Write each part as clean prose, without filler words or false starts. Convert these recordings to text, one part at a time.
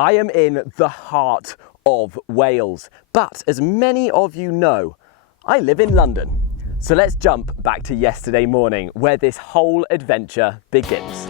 I am in the heart of Wales, but as many of you know, I live in London. So let's jump back to yesterday morning where this whole adventure begins.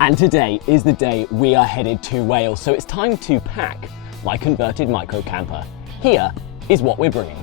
And today is the day we are headed to Wales, so it's time to pack my converted micro camper. Here is what we're bringing.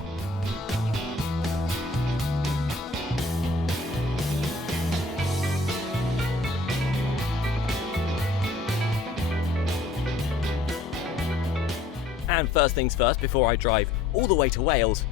And first things first, before I drive all the way to Wales,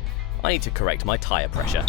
I need to correct my tyre pressure.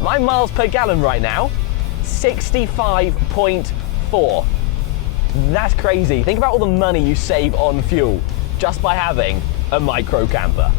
My miles per gallon right now, 65.4. That's crazy. Think about all the money you save on fuel just by having a micro camper.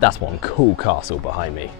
That's one cool castle behind me.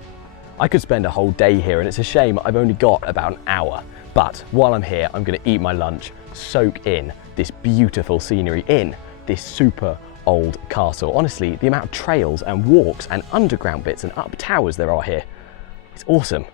I could spend a whole day here and it's a shame I've only got about an hour. But while I'm here, I'm gonna eat my lunch, soak in this beautiful scenery in this super old castle. Honestly, the amount of trails and walks and underground bits and up towers there are here, it's awesome.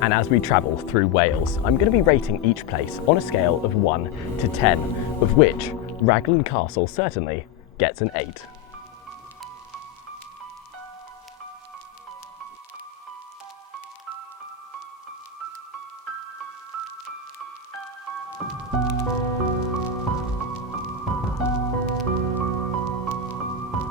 And as we travel through Wales, I'm going to be rating each place on a scale of 1 to 10, of which Raglan Castle certainly gets an 8.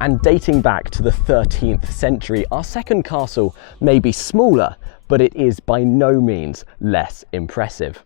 And dating back to the 13th century, our second castle may be smaller, but it is by no means less impressive.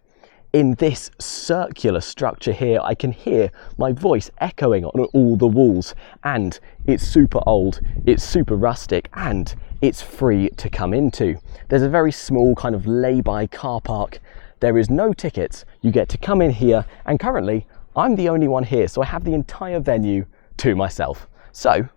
In this circular structure here, I can hear my voice echoing on all the walls, and it's super old, it's super rustic, and it's free to come into. There's a very small kind of lay-by car park. There is no tickets. You get to come in here, and currently I'm the only one here, so I have the entire venue to myself. So,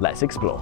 let's explore.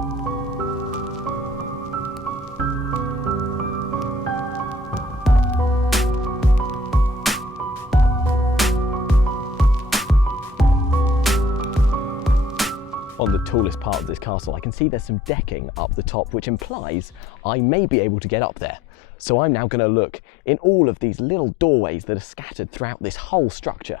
On the tallest part of this castle, I can see there's some decking up the top, which implies I may be able to get up there. So I'm now going to look in all of these little doorways that are scattered throughout this whole structure.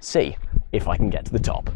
See if I can get to the top.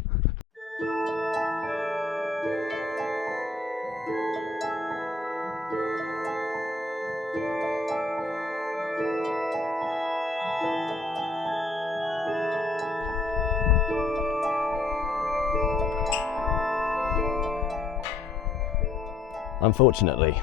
Unfortunately,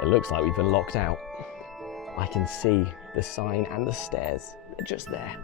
it looks like we've been locked out. I can see the sign and the stairs, they're just there.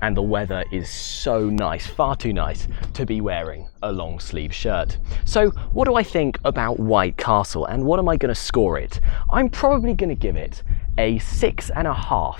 And the weather is so nice, far too nice to be wearing a long sleeve shirt. So what do I think about White Castle and what am I going to score it? I'm probably going to give it a 6.5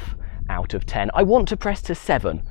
out of 10. I want to press to 7,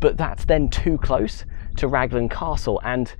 but that's then too close to Raglan Castle, and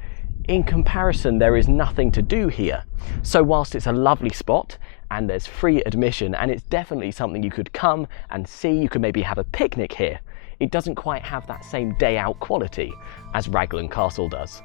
in comparison there is nothing to do here. So whilst it's a lovely spot and there's free admission and it's definitely something you could come and see, you could maybe have a picnic here, it doesn't quite have that same day out quality as Raglan Castle does.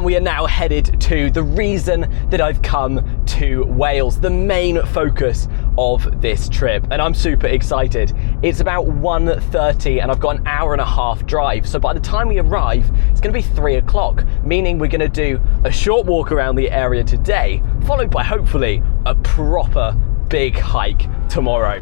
And we are now headed to the reason that I've come to Wales, the main focus of this trip, and I'm super excited. It's about 1:30 and I've got an hour and a half drive, so by the time we arrive it's going to be 3 o'clock, meaning we're going to do a short walk around the area today, followed by hopefully a proper big hike tomorrow.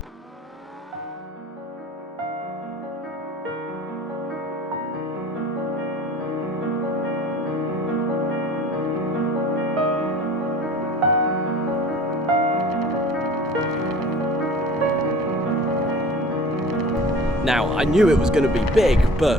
Now, I knew it was going to be big, but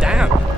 damn.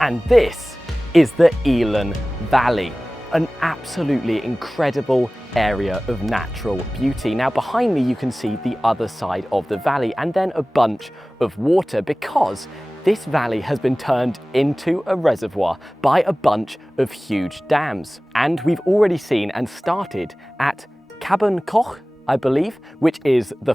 And this is the Elan Valley, an absolutely incredible area of natural beauty. Now behind me you can see the other side of the valley and then a bunch of water, because this valley has been turned into a reservoir by a bunch of huge dams. And we've already seen and started at Cabin Coch, I believe, which is the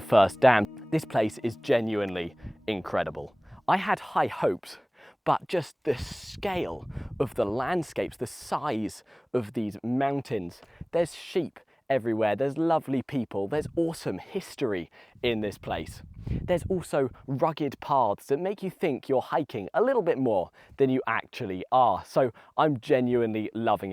first dam. This place is genuinely incredible. I had high hopes, but just the scale of the landscapes, the size of these mountains. There's sheep everywhere, there's lovely people, there's awesome history in this place. There's also rugged paths that make you think you're hiking a little bit more than you actually are. So I'm genuinely loving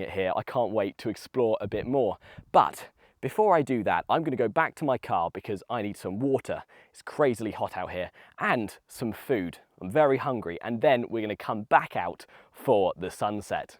it here. I can't wait to explore a bit more. But before I do that, I'm going to go back to my car because I need some water. It's crazily hot out here, and some food. I'm very hungry, and then we're going to come back out for the sunset.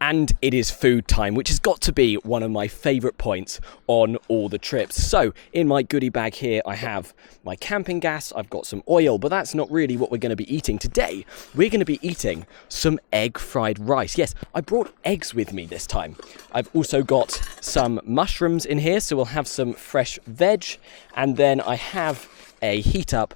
And it is food time, which has got to be one of my favourite points on all the trips. So in my goodie bag here, I have my camping gas, I've got some oil, but that's not really what we're going to be eating today. We're going to be eating some egg fried rice. Yes, I brought eggs with me this time. I've also got some mushrooms in here, so we'll have some fresh veg. And then I have a heat up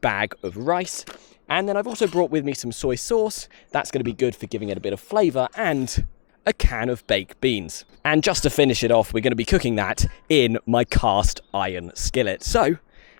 bag of rice. And then I've also brought with me some soy sauce. That's going to be good for giving it a bit of flavour, and a can of baked beans. And just to finish it off, we're going to be cooking that in my cast iron skillet. So,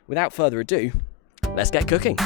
without further ado, let's get cooking.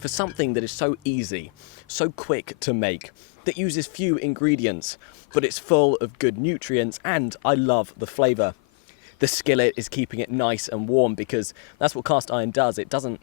For something that is so easy, so quick to make, that uses few ingredients, but it's full of good nutrients, and I love the flavour. The skillet is keeping it nice and warm, because that's what cast iron does. It doesn't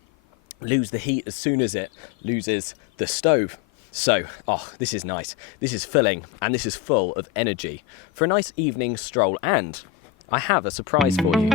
lose the heat as soon as it loses the stove. So, oh, this is nice. This is filling, and this is full of energy for a nice evening stroll. And I have a surprise for you.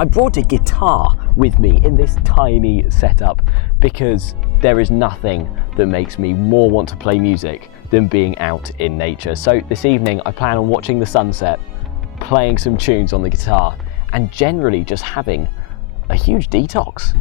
I brought a guitar with me in this tiny setup because there is nothing that makes me more want to play music than being out in nature. So this evening I plan on watching the sunset playing some tunes on the guitar, and generally just having a huge detox.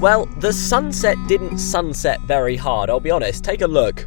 Well, the sunset didn't sunset very hard, I'll be honest. Take a look.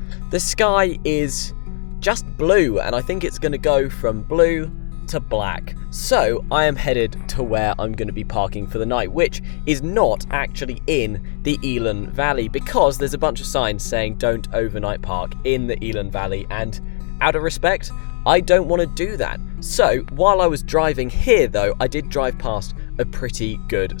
The sky is just blue, and I think it's going to go from blue to black. So I am headed to where I'm going to be parking for the night, which is not actually in the Elan Valley, because there's a bunch of signs saying don't overnight park in the Elan Valley, and out of respect, I don't want to do that. So while I was driving here though, I did drive past a pretty good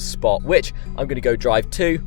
spot, which I'm going to go drive to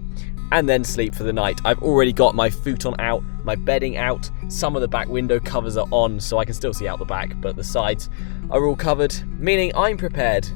and then sleep for the night. I've already got my futon out, my bedding out, some of the back window covers are on so I can still see out the back, but the sides are all covered, meaning I'm prepared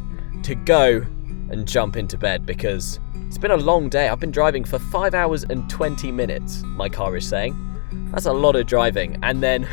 to go and jump into bed, because it's been a long day. I've been driving for 5 hours and 20 minutes, my car is saying. That's a lot of driving, and then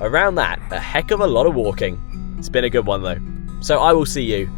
around that, a heck of a lot of walking. It's been a good one though. So I will see you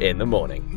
in the morning.